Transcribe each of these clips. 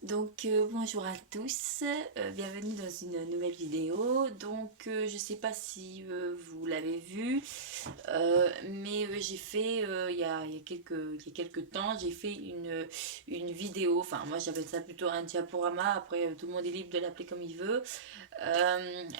Bonjour à tous, bienvenue dans une nouvelle vidéo. Je sais pas si vous l'avez vu, mais j'ai fait il y a quelques temps, j'ai fait une vidéo, enfin moi j'appelle ça plutôt un diaporama, après tout le monde est libre de l'appeler comme il veut.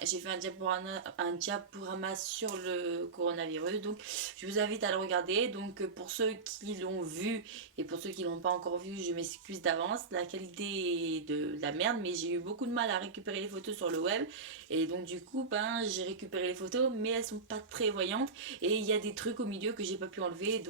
J'ai fait un diaporama sur le coronavirus, donc je vous invite à le regarder. Pour ceux qui l'ont vu et pour ceux qui l'ont pas encore vu, je m'excuse d'avance. La qualité est de la merde, mais j'ai eu beaucoup de mal à récupérer les photos sur le web. Et donc du coup, j'ai récupéré les photos, mais elles sont pas très voyantes. Et il y a des trucs au milieu que j'ai pas pu enlever.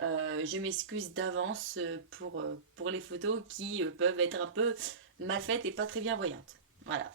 Je m'excuse d'avance pour les photos qui peuvent être un peu mal faites et pas très bien voyantes. Voilà.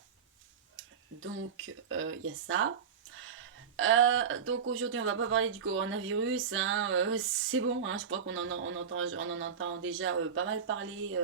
Il y a ça. Aujourd'hui on va pas parler du coronavirus, hein, c'est bon, hein, je crois on en entend déjà pas mal parler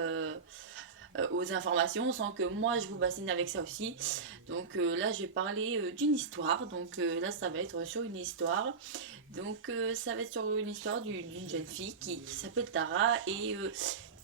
aux informations sans que moi je vous bassine avec ça aussi. Là je vais parler d'une histoire, là ça va être sur une histoire. Ça va être sur une histoire d'une jeune fille qui s'appelle Tara et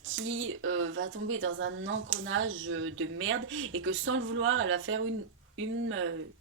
qui va tomber dans un engrenage de merde et que sans le vouloir elle va faire une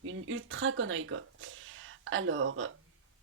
ultra connerie quoi. Alors,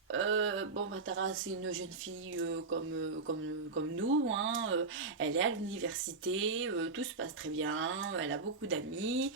Tara, c'est une jeune fille comme nous, hein. Elle est à l'université, tout se passe très bien, elle a beaucoup d'amis,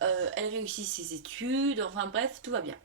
elle réussit ses études, enfin bref, tout va bien.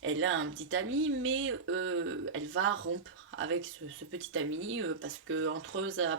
Elle a un petit ami, mais elle va rompre avec ce petit ami parce que entre eux ça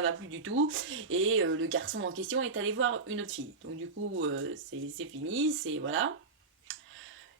va plus du tout et le garçon en question est allé voir une autre fille. Donc du coup c'est fini, c'est voilà.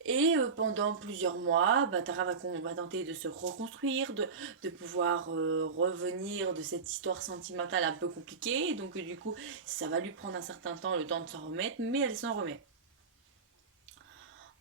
Et pendant plusieurs mois, Tara va tenter de se reconstruire, de pouvoir revenir de cette histoire sentimentale un peu compliquée. Du coup, ça va lui prendre un certain temps, le temps de s'en remettre, mais elle s'en remet.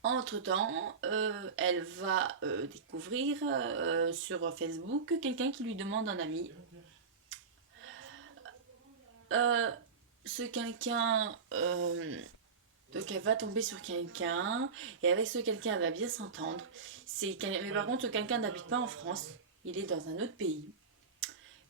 Entre-temps, elle va découvrir sur Facebook quelqu'un qui lui demande un ami. Euh, Ce quelqu'un donc elle va tomber sur quelqu'un et avec ce quelqu'un elle va bien s'entendre. Mais par contre ce quelqu'un n'habite pas en France, il est dans un autre pays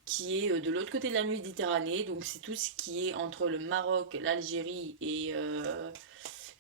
qui est de l'autre côté de la Méditerranée, donc c'est tout ce qui est entre le Maroc, l'Algérie et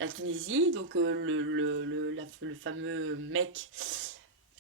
la Tunisie. Le fameux mec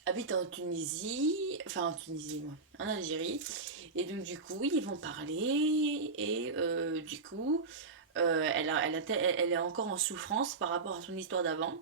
habite en Tunisie, enfin en Tunisie, moi, en Algérie. Et donc du coup ils vont parler et du coup elle est encore en souffrance par rapport à son histoire d'avant.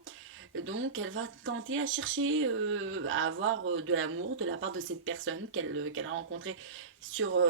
Donc elle va tenter à chercher à avoir de l'amour de la part de cette personne qu'elle a rencontrée sur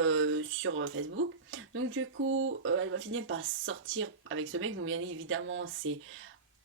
Facebook. Elle va finir par sortir avec ce mec. Bon, bien évidemment, c'est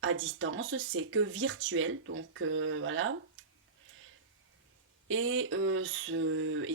à distance, c'est que virtuel. Voilà. Et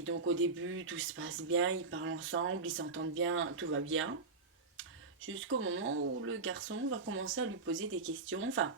donc au début, tout se passe bien, ils parlent ensemble, ils s'entendent bien, tout va bien. Jusqu'au moment où le garçon va commencer à lui poser des questions, enfin,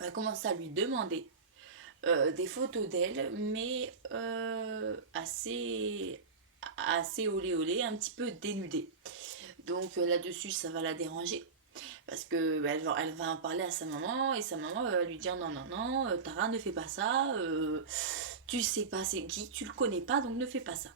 va commencer à lui demander des photos d'elle, mais assez olé olé, un petit peu dénudée. Là-dessus, ça va la déranger. Parce que elle va en parler à sa maman et sa maman va lui dire non, non, non, Tara ne fais pas ça, tu sais pas c'est qui, tu le connais pas donc ne fais pas ça.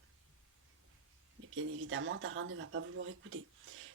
Mais bien évidemment, Tara ne va pas vouloir écouter.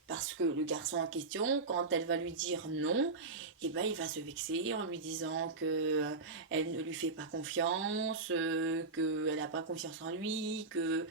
Parce que le garçon en question, quand elle va lui dire non, il va se vexer en lui disant que elle ne lui fait pas confiance, qu'elle n'a pas confiance en lui, que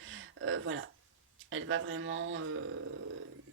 voilà, elle va vraiment,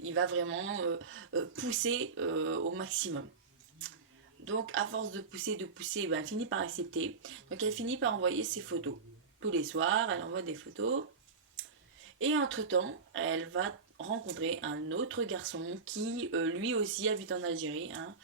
il va vraiment pousser au maximum. Donc à force de pousser, elle finit par accepter. Donc elle finit par envoyer ses photos. Tous les soirs, elle envoie des photos. Et entre-temps, elle va rencontrer un autre garçon qui lui aussi habite en Algérie. Hein,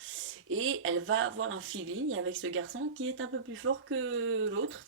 et elle va avoir un feeling avec ce garçon qui est un peu plus fort que l'autre.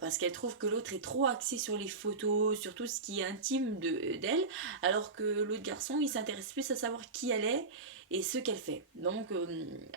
Parce qu'elle trouve que l'autre est trop axé sur les photos, sur tout ce qui est intime d'elle, alors que l'autre garçon, il s'intéresse plus à savoir qui elle est et ce qu'elle fait.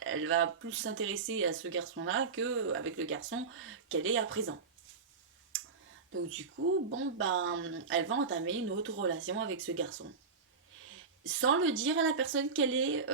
Elle va plus s'intéresser à ce garçon-là qu'avec le garçon qu'elle est à présent. Elle va entamer une autre relation avec ce garçon. Sans le dire à la personne qu'elle est,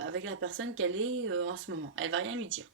avec la personne qu'elle est en ce moment. Elle va rien lui dire.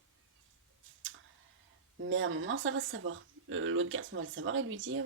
Mais à un moment, ça va se savoir. L'autre garçon va le savoir et lui dire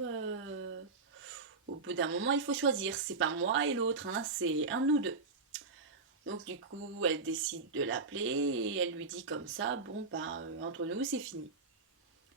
Au bout d'un moment, il faut choisir. C'est pas moi et l'autre, hein, c'est un de nous deux. Donc du coup, elle décide de l'appeler et elle lui dit comme ça, bon, entre nous, c'est fini.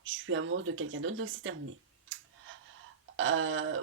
Je suis amoureuse de quelqu'un d'autre, donc c'est terminé.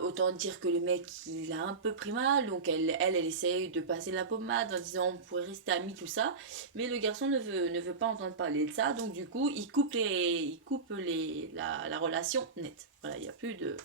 Autant dire que le mec il a un peu pris mal, donc elle essaye de passer la pommade en disant on pourrait rester amis, tout ça, mais le garçon ne veut pas entendre parler de ça, donc du coup il coupe la relation nette. Voilà, il n'y a plus de.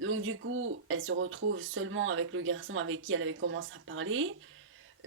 Donc du coup elle se retrouve seulement avec le garçon avec qui elle avait commencé à parler,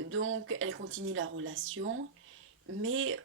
donc elle continue la relation, mais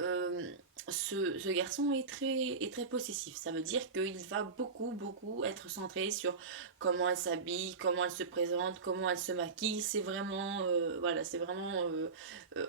ce garçon est très possessif. Ça veut dire qu'il va beaucoup être centré sur comment elle s'habille, comment elle se présente, comment elle se maquille. C'est vraiment, voilà, c'est vraiment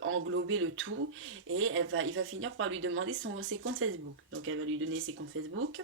englober le tout. Et il va finir par lui demander ses comptes Facebook. Donc elle va lui donner ses comptes Facebook.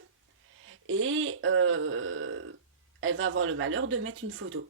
Et elle va avoir le malheur de mettre une photo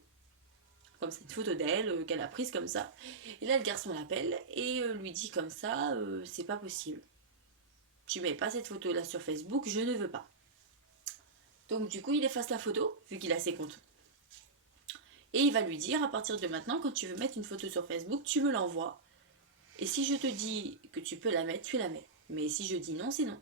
comme ça, une photo d'elle qu'elle a prise comme ça. Et là, le garçon l'appelle et lui dit comme ça, c'est pas possible. Tu mets pas cette photo là sur Facebook, je ne veux pas. Donc du coup, il efface la photo, vu qu'il a ses comptes. Et il va lui dire, à partir de maintenant, quand tu veux mettre une photo sur Facebook, tu me l'envoies. Et si je te dis que tu peux la mettre, tu la mets. Mais si je dis non, c'est non.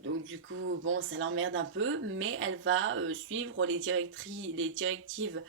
Donc du coup, bon, ça l'emmerde un peu, mais elle va suivre les directives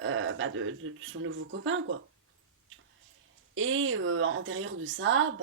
de son nouveau copain, quoi. Et antérieur de ça,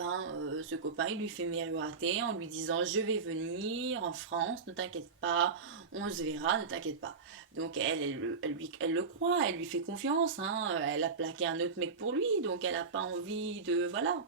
ce copain il lui fait miroiter en lui disant je vais venir en France, ne t'inquiète pas, on se verra, ne t'inquiète pas. Donc elle le croit, elle lui fait confiance, hein, elle a plaqué un autre mec pour lui, donc elle n'a pas envie de. Voilà.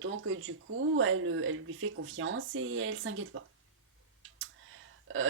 Donc du coup, elle lui fait confiance et elle s'inquiète pas.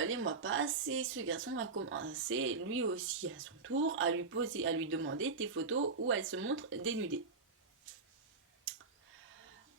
Les mois passent et ce garçon va commencer lui aussi à son tour à lui demander des photos où elle se montre dénudée.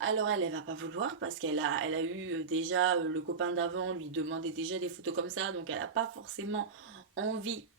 Alors elle va pas vouloir parce elle a eu déjà le copain d'avant lui demandait déjà des photos comme ça, donc elle a pas forcément envie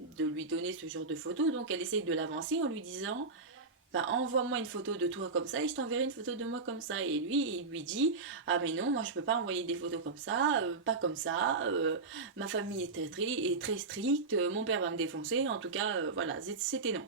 de lui donner ce genre de photos, donc elle essaye de l'avancer en lui disant envoie-moi une photo de toi comme ça et je t'enverrai une photo de moi comme ça. Et lui, il lui dit ah mais non, moi je peux pas envoyer des photos comme ça, pas comme ça, ma famille est très stricte, mon père va me défoncer, en tout cas, voilà, c'était non.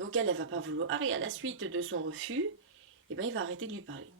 Donc elle va pas vouloir et à la suite de son refus, il va arrêter de lui parler.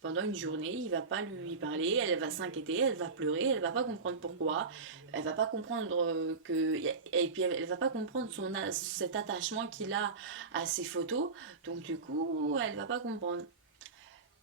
Pendant une journée, il va pas lui parler, elle va s'inquiéter, elle va pleurer, elle va pas comprendre pourquoi, elle va pas comprendre et puis elle va pas comprendre cet attachement qu'il a à ses photos, donc du coup, elle va pas comprendre.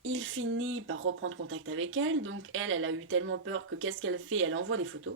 Il finit par reprendre contact avec elle, donc elle a eu tellement peur que qu'est-ce qu'elle fait? Elle envoie les photos.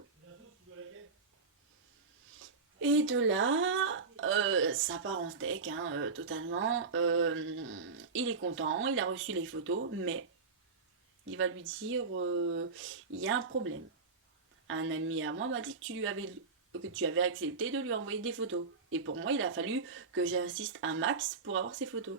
Et de là, ça part en steak, hein, totalement. Il est content, il a reçu les photos, mais il va lui dire il y a un problème. Un ami à moi m'a dit que tu avais accepté de lui envoyer des photos. Et pour moi, il a fallu que j'insiste un max pour avoir ces photos.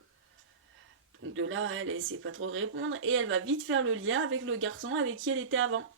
Donc de là, elle ne sait pas trop répondre et elle va vite faire le lien avec le garçon avec qui elle était avant.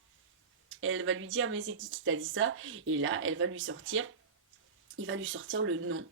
Et elle va lui dire mais c'est qui t'a dit ça? Et là, il va lui sortir le nom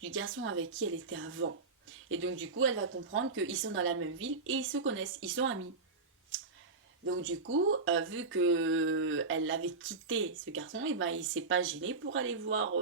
du garçon avec qui elle était avant. Et donc du coup, elle va comprendre qu'ils sont dans la même ville et ils se connaissent, ils sont amis. Donc du coup, vu que elle avait quitté ce garçon, et il s'est pas gêné pour aller voir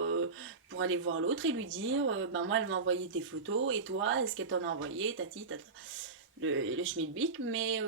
l'autre et lui dire, moi elle m'a envoyé tes photos et toi, est-ce qu'elle t'en a envoyé, tati, tata, le schmilblick, mais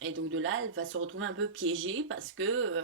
et donc de là, elle va se retrouver un peu piégée parce que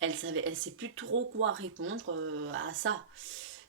elle sait plus trop quoi répondre à ça.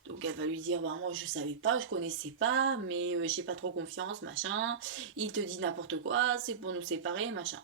Donc elle va lui dire moi je savais pas, je connaissais pas, mais j'ai pas trop confiance, machin. Il te dit n'importe quoi, c'est pour nous séparer, machin.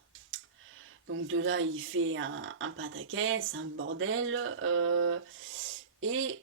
Donc de là, il fait un pataquès, un bordel. Et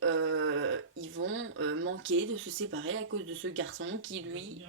ils vont manquer de se séparer à cause de ce garçon qui, lui,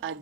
a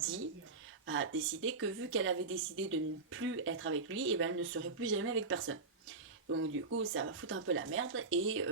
décidé que vu qu'elle avait décidé de ne plus être avec lui, elle ne serait plus jamais avec personne. Donc du coup, ça va foutre un peu la merde et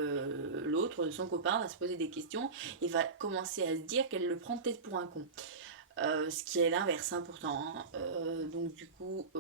l'autre, son copain, va se poser des questions et va commencer à se dire qu'elle le prend peut-être pour un con. Ce qui est l'inverse, hein, pourtant. Hein. Donc du coup,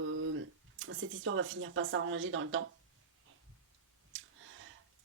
cette histoire va finir par s'arranger dans le temps.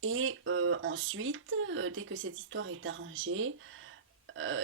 Et ensuite, dès que cette histoire est arrangée,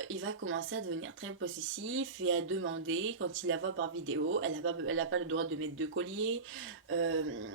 il va commencer à devenir très possessif et à demander, quand il la voit par vidéo, elle a pas le droit de mettre de collier. Euh,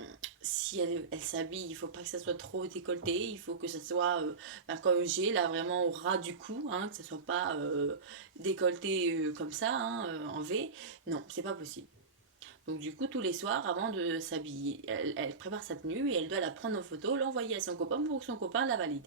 si elle s'habille, il faut pas que ça soit trop décolleté, il faut que ça soit comme j'ai là, vraiment au ras du cou, hein, que ça soit pas décolleté comme ça, hein, en V. Non, c'est pas possible. Donc du coup, tous les soirs, avant de s'habiller, elle prépare sa tenue et elle doit la prendre en photo, l'envoyer à son copain pour que son copain la valide.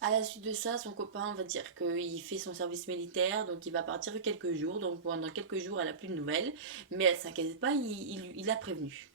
À la suite de ça, son copain va dire qu'il fait son service militaire, donc il va partir quelques jours. Donc pendant quelques jours, elle a plus de nouvelles, mais elle s'inquiète pas, il l'a prévenu.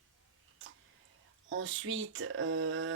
Ensuite,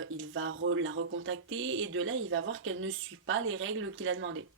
il va la recontacter et de là, il va voir qu'elle ne suit pas les règles qu'il a demandées.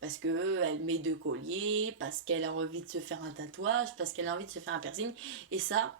Parce qu'elle met deux colliers, parce qu'elle a envie de se faire un tatouage, parce qu'elle a envie de se faire un piercing. Et ça,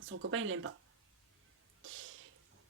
son copain, il l'aime pas.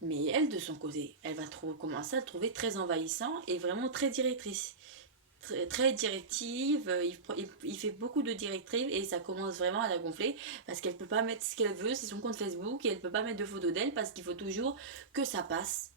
Mais elle, de son côté, elle va commencer à le trouver très envahissant et vraiment très directrice. Très directive, il fait beaucoup de directives et ça commence vraiment à la gonfler parce qu'elle peut pas mettre ce qu'elle veut, c'est son compte Facebook et elle peut pas mettre de photos d'elle parce qu'il faut toujours que ça passe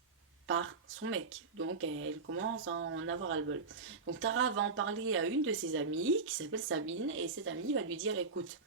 par son mec. Donc elle commence à en avoir ras-le-bol. Donc Tara va en parler à une de ses amies qui s'appelle Sabine et cette amie va lui dire écoute,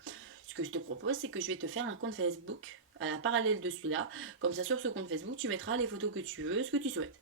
ce que je te propose c'est que je vais te faire un compte Facebook à la parallèle de celui-là. Comme ça sur ce compte Facebook tu mettras les photos que tu veux, ce que tu souhaites.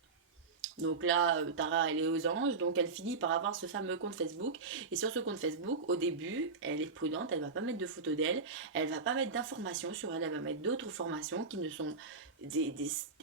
Donc là, Tara, elle est aux anges, donc elle finit par avoir ce fameux compte Facebook. Et sur ce compte Facebook, au début, elle est prudente, elle va pas mettre de photos d'elle, elle va pas mettre d'informations sur elle, elle va mettre d'autres formations qui ne sont des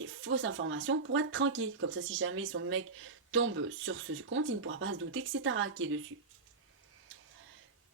fausses informations pour être tranquille. Comme ça, si jamais son mec tombe sur ce compte, il ne pourra pas se douter que c'est Tara qui est dessus.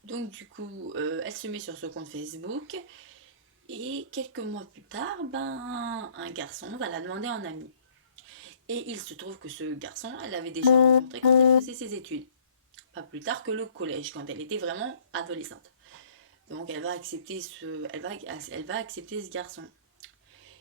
Donc du coup, elle se met sur ce compte Facebook. Et quelques mois plus tard, un garçon va la demander en ami. Et il se trouve que ce garçon, elle l'avait déjà rencontré quand elle faisait ses études. Pas plus tard que le collège, quand elle était vraiment adolescente. Donc elle va accepter ce garçon.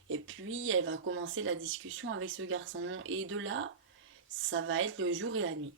Et puis elle va commencer la discussion avec ce garçon. Et de là, ça va être le jour et la nuit.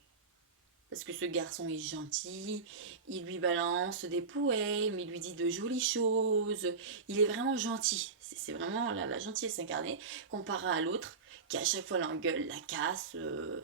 Parce que ce garçon est gentil, il lui balance des poèmes, il lui dit de jolies choses, il est vraiment gentil. C'est vraiment la gentillesse incarnée, comparé à l'autre, qui à chaque fois l'engueule, la casse,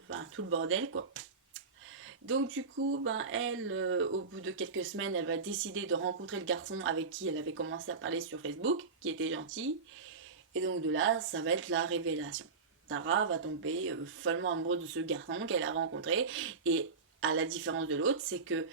enfin tout le bordel quoi. Donc du coup, elle, au bout de quelques semaines, elle va décider de rencontrer le garçon avec qui elle avait commencé à parler sur Facebook, qui était gentil. Et donc de là, ça va être la révélation. Tara va tomber follement amoureuse de ce garçon qu'elle a rencontré. Et à la différence de l'autre, c'est que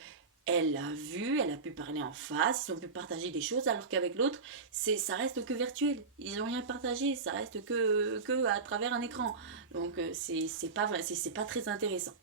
elle l'a vu, elle a pu parler en face, ils ont pu partager des choses, alors qu'avec l'autre, ça reste que virtuel. Ils n'ont rien partagé, ça reste que à travers un écran. Donc c'est pas vrai, c'est pas très intéressant.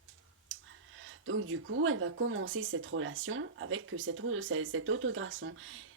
Donc du coup, elle va commencer cette relation avec cet autre garçon.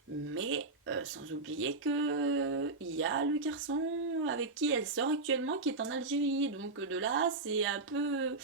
Mais sans oublier que il y a le garçon avec qui elle sort actuellement qui est en Algérie. Donc de là, c'est un peu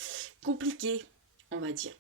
compliqué, on va dire.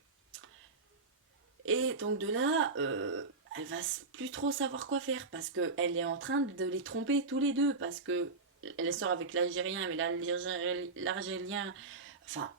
Et donc de là, elle va plus trop savoir quoi faire parce qu'elle est en train de les tromper tous les deux parce que elle sort avec l'Algérien, mais l'Algérien, enfin,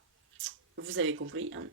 vous avez compris, hein.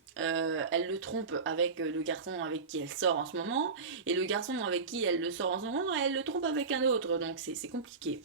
Elle le trompe avec le garçon avec qui elle sort en ce moment, et le garçon avec qui elle le sort en ce moment, elle le trompe avec un autre, donc c'est compliqué.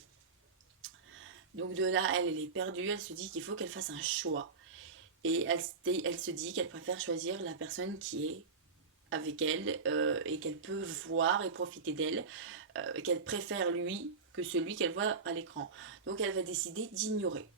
Donc de là, elle est perdue, elle se dit qu'il faut qu'elle fasse un choix. Et elle se dit qu'elle préfère choisir la personne qui est avec elle et qu'elle peut voir et profiter d'elle, qu'elle préfère lui que celui qu'elle voit à l'écran. Donc elle va décider d'ignorer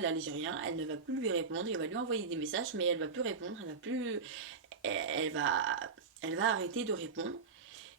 l'Algérien, elle ne va plus lui répondre, il va lui envoyer des messages, mais elle va plus répondre, elle va, elle va arrêter de répondre.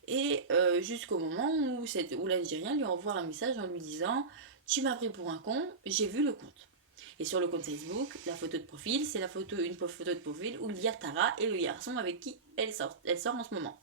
Et jusqu'au moment où l'Algérien lui envoie un message en lui disant tu m'as pris pour un con, j'ai vu le compte. Et sur le compte Facebook, la photo de profil, c'est une photo de profil où il y a Tara et le garçon avec qui elle sort en ce moment.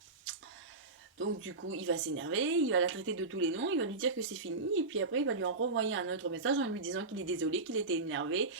Donc du coup, il va s'énerver, il va la traiter de tous les noms, il va lui dire que c'est fini, et puis après, il va lui en renvoyer un autre message en lui disant qu'il est désolé, qu'il était énervé,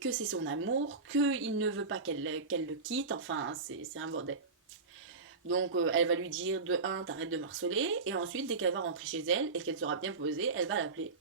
que c'est son amour, qu'il ne veut pas qu'elle le quitte, enfin, c'est un bordel. Donc elle va lui dire de un, t'arrêtes de marceler, et ensuite, dès qu'elle va rentrer chez elle, et qu'elle sera bien posée, elle va l'appeler.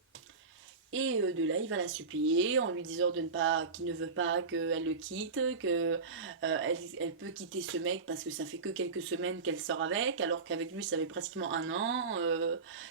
Et de là, il va la supplier en lui disant qu'il ne veut pas qu'elle le quitte, que elle peut quitter ce mec parce que ça fait que quelques semaines qu'elle sort avec, alors qu'avec lui ça fait pratiquement un an.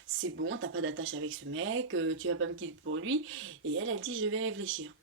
C'est bon, t'as pas d'attache avec ce mec, tu vas pas me quitter pour lui. Et elle dit je vais réfléchir.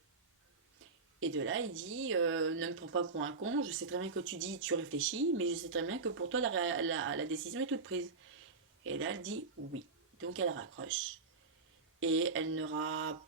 Et de là, il dit ne me prends pas pour un con, je sais très bien que tu dis, tu réfléchis, mais je sais très bien que pour toi, la décision est toute prise. Et là, elle dit oui. Donc elle raccroche. Et elle aura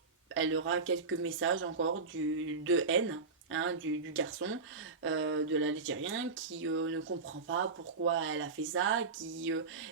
quelques messages encore de haine, hein, du garçon, de l'Algérien, qui ne comprend pas pourquoi elle a fait ça, qui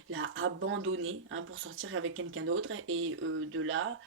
l'a abandonné, hein, pour sortir avec quelqu'un d'autre. Et de là,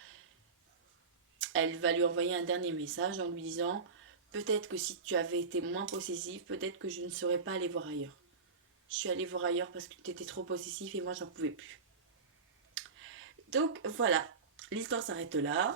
elle va lui envoyer un dernier message en lui disant peut-être que si tu avais été moins possessif, peut-être que je ne serais pas allée voir ailleurs. Je suis allée voir ailleurs parce que tu étais trop possessif et moi j'en pouvais plus. Donc voilà, l'histoire s'arrête là.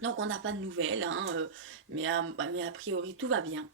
Donc on n'a pas de nouvelles, hein, mais a priori tout va bien.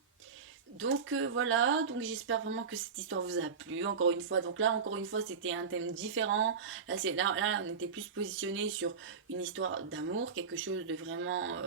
Donc voilà, donc j'espère vraiment que cette histoire vous a plu. Encore une fois, donc là encore une fois c'était un thème différent. Là on était plus positionné sur une histoire d'amour, quelque chose de vraiment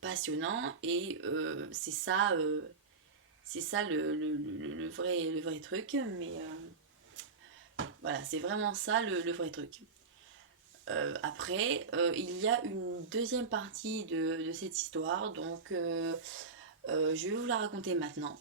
passionnant. Et c'est ça le vrai truc. Mais voilà, c'est vraiment ça le vrai truc. Après, il y a une deuxième partie de cette histoire, donc je vais vous la raconter maintenant.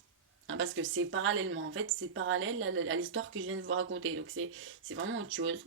Hein, parce que c'est parallèlement, en fait, c'est parallèle à l'histoire que je viens de vous raconter, donc c'est vraiment autre chose.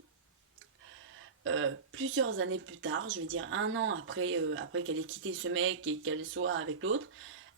Plusieurs années plus tard, je vais dire un an après, après qu'elle ait quitté ce mec et qu'elle soit avec l'autre,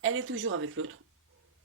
elle est toujours avec l'autre.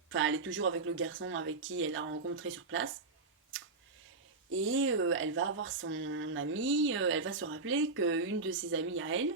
Enfin, elle est toujours avec le garçon avec qui elle a rencontré sur place. Et elle va avoir son amie, elle va se rappeler qu'une de ses amies à elle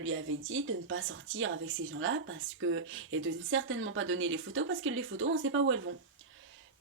lui avait dit de ne pas sortir avec ces gens-là parce que et de ne certainement pas donner les photos parce que les photos on ne sait pas où elles vont.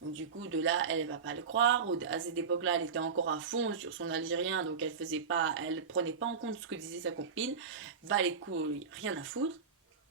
Donc du coup de là elle va pas le croire. À cette époque-là elle était encore à fond sur son algérien donc elle prenait pas en compte ce que disait sa copine. Va les couilles, rien à foutre.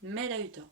Mais elle a eu tort.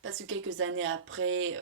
Parce que quelques années après,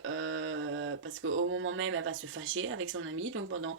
parce qu'au moment même, elle va se fâcher avec son amie. Donc pendant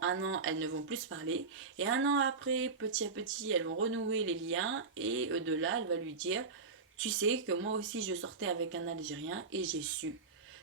un an, elles ne vont plus se parler. Et un an après, petit à petit, elles vont renouer les liens. Et de là, elle va lui dire, tu sais que moi aussi, je sortais avec un Algérien et j'ai su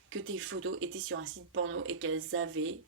que tes photos étaient sur un site porno et qu'elles avaient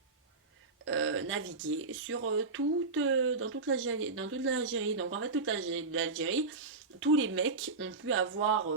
navigué sur dans toute l'Algérie. Donc en fait, toute l'Algérie, tous les mecs ont pu avoir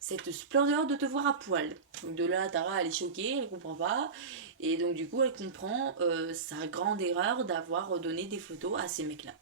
cette splendeur de te voir à poil. Donc de là, Tara, elle est choquée, elle comprend pas. Et donc du coup, elle comprend sa grande erreur d'avoir donné des photos à ces mecs-là.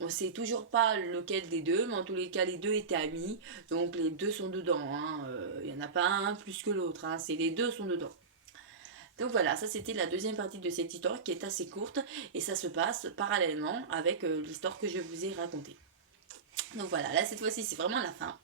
On sait toujours pas lequel des deux, mais en tous les cas, les deux étaient amis. Donc les deux sont dedans. Hein. Il n'y en a pas un plus que l'autre. Hein. C'est les deux sont dedans. Donc voilà, ça c'était la deuxième partie de cette histoire qui est assez courte et ça se passe parallèlement avec l'histoire que je vous ai racontée. Donc voilà, là cette fois-ci c'est vraiment la fin.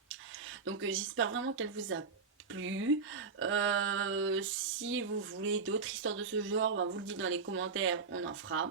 Donc j'espère vraiment qu'elle vous a plu. Si vous voulez d'autres histoires de ce genre, ben, vous le dites dans les commentaires, on en fera.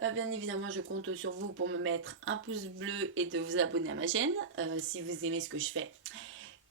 Bien évidemment, je compte sur vous pour me mettre un pouce bleu et de vous abonner à ma chaîne si vous aimez ce que je fais.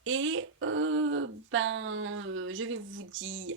Et je vais vous dire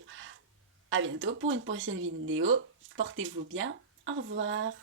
à bientôt pour une prochaine vidéo. Portez-vous bien. Au revoir.